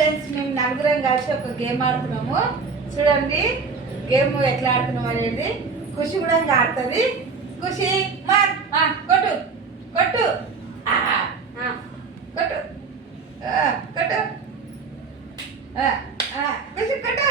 Friends, మేము నలుగురం కలిసి ఒక గేమ్ ఆడుతున్నాము. చూడండి గేమ్ ఎట్లా ఆడుతున్నాం అనేది. ఖుషి కూడా ఆడుతుంది. ఖుషి కొట్టు కొట్టు కొట్టు కొట్టు ఖుషి కొట్టు.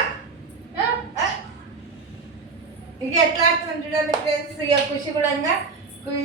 ఇక ఎట్లా ఆడుతుంది చూడండి ఫ్రెండ్స్. ఇక ఖుషి కూడా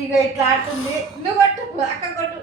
ఇక ఇట్లా ఆడుతుంది. నువ్వు కొట్టు, అక్క కొట్టు.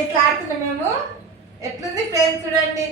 ఇట్లా ఆడుతున్నాం మేము. ఎట్లుంది ఫ్రెండ్స్ చూడండి.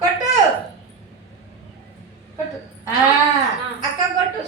కొట్టు కొట్టు అక్క కొట్టు.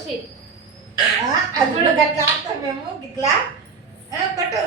అది కూడా గట్లా ఆడతాం మేము. ఇట్లా కొట్టు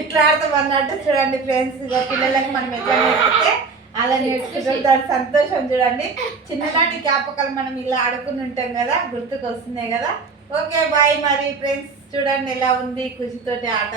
ఇట్లా ఆడతాం అన్నట్టు చూడండి ఫ్రెండ్స్. ఇక పిల్లలకి మనం ఎట్లా నేర్పితే అలా నేర్చుకుంటాం. దాని సంతోషం చూడండి. చిన్ననాటి జ్ఞాపకాలు మనం ఇలా ఆడుకుని ఉంటాం కదా, గుర్తుకు వస్తున్నాయి కదా. ఓకే బాయ్ మరి ఫ్రెండ్స్. చూడండి ఎలా ఉంది ఖుషితోటి ఆట.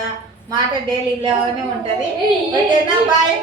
మాట డైలీ ఇలానే ఉంటది. ఓకేనా? బాయ్.